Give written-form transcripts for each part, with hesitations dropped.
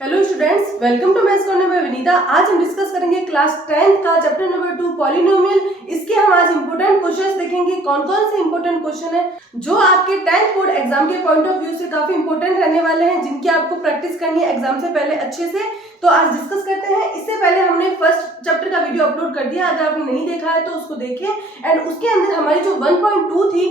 Hello students, welcome to maths corner by Vinita. आज हम discuss करेंगे क्लास 10th का चैप्टर नंबर 2 पॉलिनोमियल। इसके हम आज इंपॉर्टेंट क्वेश्चंस देखेंगे। कौन कौन से इंपॉर्टेंट क्वेश्चन है जो आपके 10th बोर्ड एग्जाम के पॉइंट ऑफ व्यू से काफी इंपॉर्टेंट रहने वाले हैं, जिनकी आपको प्रैक्टिस करनी है एग्जाम से पहले अच्छे से। तो आज डिस्कस करते हैं। इससे पहले हमने फर्स्ट चैप्टर का वीडियो अपलोड कर दिया, अगर आपने नहीं देखा है तो उसको देखें। एंड उसके अंदर हमारी जो 1.2 थी,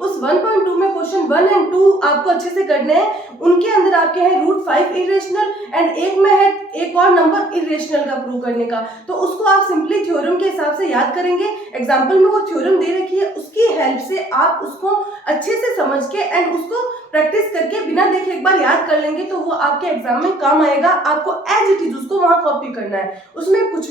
उस 1.2 में क्वेश्चन 1 एंड 2 आपको अच्छे से करने हैं। उनके अंदर आपके हैं √5 इरेशनल एंड एक में है एक और नंबर इरेशनल का प्रूव करने का। तो उसको आप सिंपली थ्योरम के हिसाब से याद करेंगे। एग्जाम्पल में वो थ्योरम दे रखी है, उसकी हेल्प से आप उसको अच्छे से समझ के एंड उसको प्रैक्टिस करके बिना देखे एक बार याद कर लेंगे तो वो आपके एग्जाम में काम आएगा। आपको एज इट इज उसको वहां कॉपी करना है, उसमें कुछ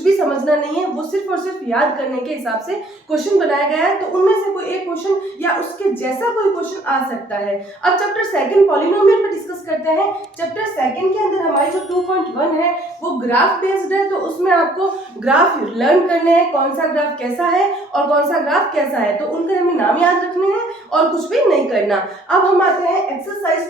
भी समझना नहीं है, वो सिर्फ और सिर्फ याद करने के हिसाब से क्वेश्चन बनाया गया है। तो उनमें से कोई एक क्वेश्चन या उसके जैसा कोई क्वेश्चन आ सकता है। अब चैप्टर 2 पॉलिनोमियल पे डिस्कस करते हैं। चैप्टर 2 के अंदर हमारी जो 2.1 है वो ग्राफ बेस्ड है। तो उसमें आपको ग्राफ लर्न करने हैं, कौन सा ग्राफ कैसा है और कौन सा ग्राफ कैसा है, तो उनके हमें नाम याद रखने हैं और कुछ भी नहीं करना। अब हम आते हैं एक्सरसाइज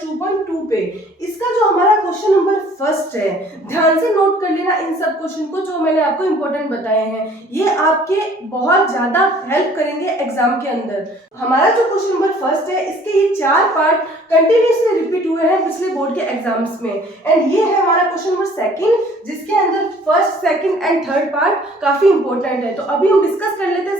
2.2 पे। इसका जो हमारा क्वेश्चन नंबर फर्स्ट है, ध्यान से नोट कर लेना इन सब क्वेश्चन को जो मैंने आपको इंपॉर्टेंट बताए हैं। ये आपके बहुत ज्यादा हेल्प करेंगे एग्जाम के अंदर। हमारा जो क्वेश्चन नंबर फर्स्ट है, इसके ये 4 पार्ट कंटिन्यूसली रिपीट हुए हैं पिछले बोर्ड के एग्जाम्स में। एंड ये है हमारा क्वेश्चन नंबर 2 जिसके अंदर first, second and third part काफी इंपॉर्टेंट है। तो अभी हम डिस्कस कर लेते हैं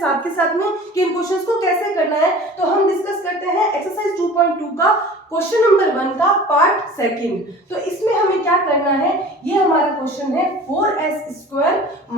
साथ के साथ में कि इन क्वेश्चंस को कैसे करना है। तो हम डिस्कस करते हैं एक्सरसाइज 2.2 का क्वेश्चन नंबर 1 का पार्ट 2। तो इसमें हमें क्या करना है, ये हमारा क्वेश्चन है 4s² -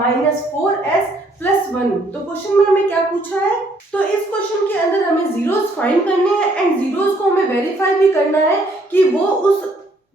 4s + 1। तो क्वेश्चन में हमें क्या पूछा है, तो इस क्वेश्चन के अंदर हमें जीरोस फाइंड करने हैं एंड जीरोस को हमें वेरीफाई भी करना है कि वो उस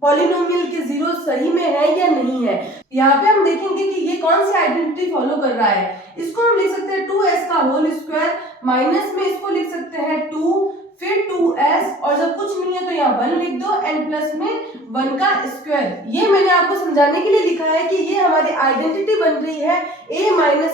पॉलिनोमियल के जीरो सही में है या नहीं है। यहाँ पे हम देखेंगे कि ये कौन सी आइडेंटिटी फॉलो कर रहा है। इसको हम लिख सकते हैं 2s का होल स्क्वायर, माइनस में इसको लिख सकते हैं 2, फिर 2s और जब कुछ नहीं है तो यहाँ 1 लिख दो एंड प्लस में 1 का स्क्वायर। ये मैंने आपको समझाने के लिए लिखा है कि ये हमारी आइडेंटिटी बन रही है a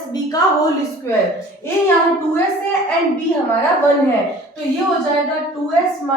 - b का होल स्क्वायर। a यहाँ 2s है एंड b हमारा 1 है, तो ये हो जाएगा 2s -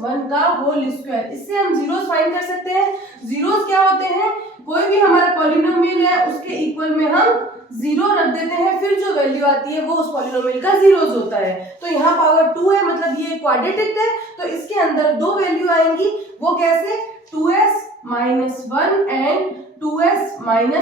1 का होल स्क्वायर। इससे हम जीरोस फाइंड कर सकते हैं। जीरोस क्या होते हैं, कोई भी हमारा पॉलिनोमियल है उसके इक्वल में हम 0 रख देते हैं, फिर जो वैल्यू आती है वो उस पॉलिनोमियल का जीरोस होता है। तो यहाँ पावर 2 है, मतलब ये क्वाड्रेटिक है, तो इसके अंदर 2 वैल्यू आएंगी। वो कैसे, 2s - 1 एंड 2s - 1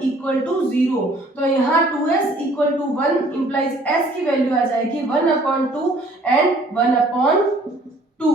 = 0। तो यहाँ 2s = 1 इंप्लाइज s की वैल्यू आ जाएगी 1/2 एंड 1/2,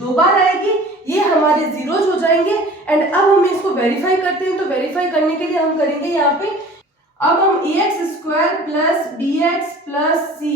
2 बार आएगी। ये हमारे जीरोस हो जाएंगे। एंड अब हम इसको वेरीफाई करते हैं। तो वेरीफाई करने के लिए हम करेंगे यहाँ पे, अब हम ax² + bx + c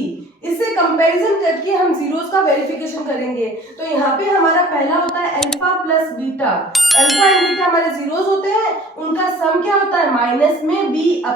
इसे कंपैरिजन करके हम जीरोस का वेरिफिकेशन करेंगे। तो यहाँ पे हमारा पहला होता है alpha + beta. Alpha and beta हमारे जीरोस होते हैं, उनका सम क्या होता है, माइनस में b/a।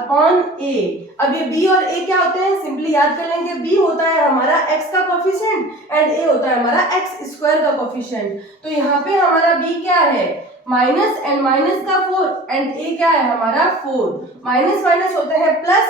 अब ये b और a क्या होते हैं, सिंपली याद कर लेंगे। b होता है हमारा x का कोफिशिएंट एंड a होता है हमारा x² का कोफिशिएंट। तो यहाँ पे हमारा b क्या है, माइनस एंड माइनस का 4 एंड a क्या है हमारा 4। माइनस माइनस होते हैं प्लस,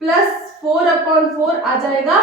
प्लस 4/4 आ जाएगा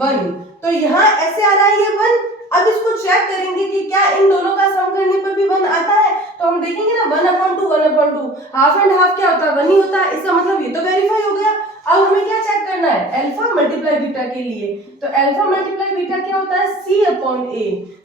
1। तो यहाँ ऐसे आ रहा है ये 1। अब इसको चेक करेंगे कि क्या इन दोनों का सम करने पर भी 1 आता है। तो हम देखेंगे ना 1/2, 1/2, हाफ एंड हाफ क्या होता है, 1 ही होता है। इसका मतलब ये तो वेरीफाई हो गया। अब हमें क्या चेक करना है, अल्फा × बीटा के लिए। तो अल्फा × बीटा क्या होता है, c/a।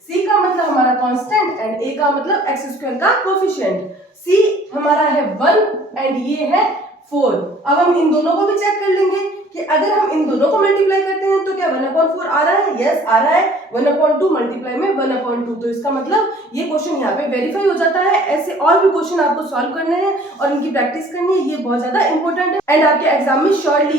c का मतलब हमारा कांस्टेंट एंड a का मतलब x² का कोफिशिएंट। c हमारा है 1 एंड ये है 4। अब हम इन दोनों को भी चेक कर लेंगे कि अगर हम इन दोनों को मल्टीप्लाई करते हैं तो क्या 1/4 आ रहा है, यस आ रहा है। 1/2 मल्टीप्लाई में 1/2, तो इसका मतलब ये क्वेश्चन यहाँ पे वेरीफाई हो जाता है। ऐसे और भी क्वेश्चन आपको सॉल्व करने हैं और इनकी प्रैक्टिस करनी है, ये बहुत ज्यादा इंपॉर्टेंट है एंड आपके एग्जाम में श्योरली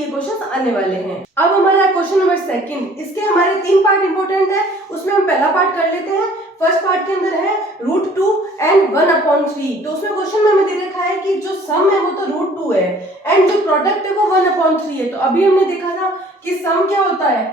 ये क्वेश्चन आने वाले हैं। अब हमारा क्वेश्चन नंबर 2, इसके हमारे 3 पार्ट इंपॉर्टेंट है, उसमें हम पहला पार्ट कर लेते हैं। फर्स्ट पार्ट के अंदर है √2 एंड 1/3। तो उसमें क्वेश्चन में हमें दे रखा है कि जो सम है वो तो √2 है एंड जो प्रोडक्ट है वो 1/3 है। तो अभी हमने देखा था कि सम क्या होता है,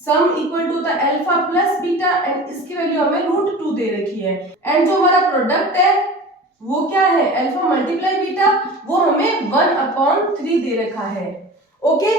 सम इक्वल टू होता है अल्फा + बीटा एंड इसकी वैल्यू हमें √2 दे रखी है। एंड जो हमारा प्रोडक्ट है वो क्या है, अल्फा × बीटा, वो हमें 1/3 दे रखा है। ओके,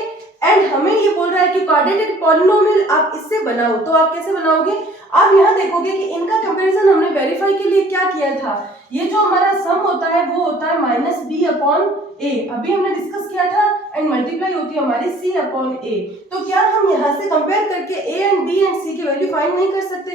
एंड हमें ये बोल रहा है कि क्वाड्रेटिक पॉलिनोमियल आप इससे बनाओ। तो आप कैसे बनाओगे, आप यहाँ देखोगे कि इनका कंपैरिजन हमने वेरीफाई के लिए क्या किया था। ये जो हमारा सम होता है वो होता है माइनस बी अपॉन ए, अभी हमने डिस्कस किया था, एंड मल्टीप्लाई होती है हमारी सी अपॉन ए। तो क्या हम यहाँ से कंपेयर करके ए एंड बी एंड सी की वैल्यू फाइंड नहीं कर सकते?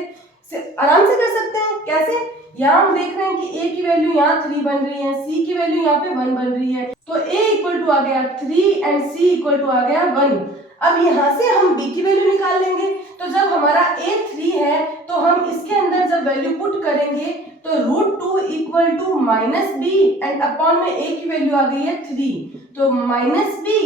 आराम से कर सकते हैं। कैसे? यहाँ हम देख रहे हैं कि a की वैल्यू यहाँ 3 बन रही है, c की वैल्यू यहाँ पे 1 बन रही है, तो a इक्वल टू आ गया 3 एंड c इक्वल टू आ गया 1। अब यहाँ से हम b की वैल्यू निकाल लेंगे। तो जब हमारा a 3 है तो हम इसके अंदर जब वैल्यू पुट करेंगे तो √2 equal to minus B, and upon में a की वैल्यू आ गई है 3, तो माइनस बी,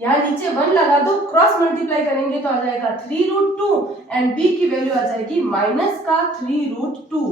यहाँ नीचे 1 लगा दो, क्रॉस मल्टीप्लाई करेंगे तो आ जाएगा 3√2 एंड b की वैल्यू आ जाएगी माइनस का 3√2।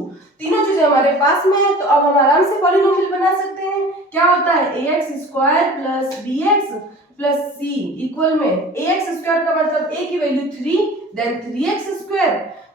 तीनों चीजें हमारे पास में है, तो अब हम आराम से पॉलिनोमियल बना सकते हैं। क्या होता है ax square plus bx plus c equal में ax स्क्वायर का मतलब a की value 3, then 3x square,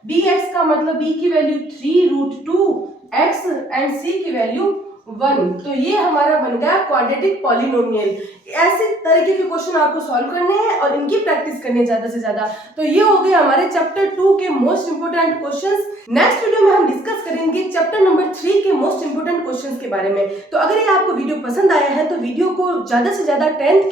bx का मतलब b की वैल्यू 3√2x एंड c की वैल्यू 1। तो ये हमारा बन गया क्वाड्रेटिक पॉलिनोमियल। ऐसे तरीके के क्वेश्चन आपको सॉल्व करने हैं और इनकी प्रैक्टिस करनी है ज्यादा से ज्यादा। तो ये हो गए हमारे चैप्टर 2 के most important questions. Next video में हम डिस्कस करेंगे चैप्टर नंबर 3 के मोस्ट इंपोर्टेंट क्वेश्चंस के बारे में। तो अगर ये आपको वीडियो पसंद आया है तो वीडियो को ज्यादा से ज्यादा 10th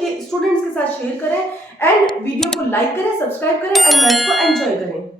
के स्टूडेंट्स के साथ शेयर करें, एंड वीडियो को लाइक करें, सब्सक्राइब करें एंड मैथ्स को एंजॉय करें।